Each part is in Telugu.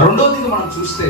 రెండోదిగా మనం చూస్తే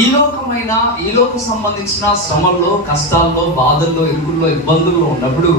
ఈ లోక సంబంధించిన శ్రమల్లో, కష్టాల్లో, బాధల్లో, ఇరుకుల్లో, ఇబ్బందుల్లో ఉన్నప్పుడు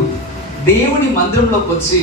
దేవుని మందిరంలోకి వచ్చి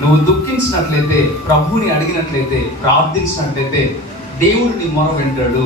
నువ్వు దుఃఖించినట్లయితే, ప్రభువుని అడిగినట్లయితే, ప్రార్థించినట్లయితే దేవుడు నీ మొర వింటాడు.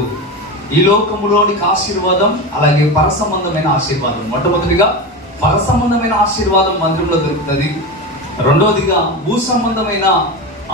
ఈ లోకములోనికి ఆశీర్వాదం, అలాగే పరసంబంధమైన ఆశీర్వాదం. మొట్టమొదటిగా పరసంబంధమైన ఆశీర్వాదం మందిరంలో దొరుకుతుంది. రెండోదిగా భూ సంబంధమైన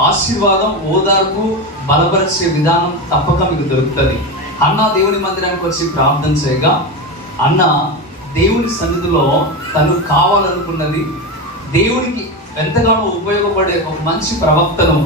ఆశీర్వాదం, ఓదార్పు, బలపరిచే విధానం తప్పక మీకు దొరుకుతుంది. అన్న దేవుని మందిరానికి వచ్చి ప్రార్థన చేయగా అన్న దేవుని సన్నిధిలో తను కావాలనుకున్నది, దేవుడికి ఎంతగానో ఉపయోగపడే ఒక మంచి ప్రవక్తను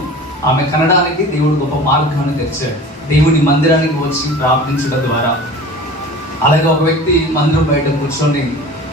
ఆమె కనడానికి దేవుడు గొప్ప మార్గాన్ని తెచ్చాడు. దేవుని మందిరానికి వచ్చి ప్రార్థించడం ద్వారా. అలాగే ఒక వ్యక్తి మందిరం బయట కూర్చొని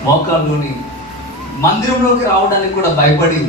మోకాల్లోని మందిరంలోకి రావడానికి కూడా భయపడి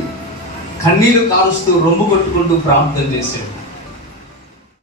కన్నీళ్లు కారుస్తూ రొమ్ము కొట్టుకుంటూ ప్రార్థన చేశాడు.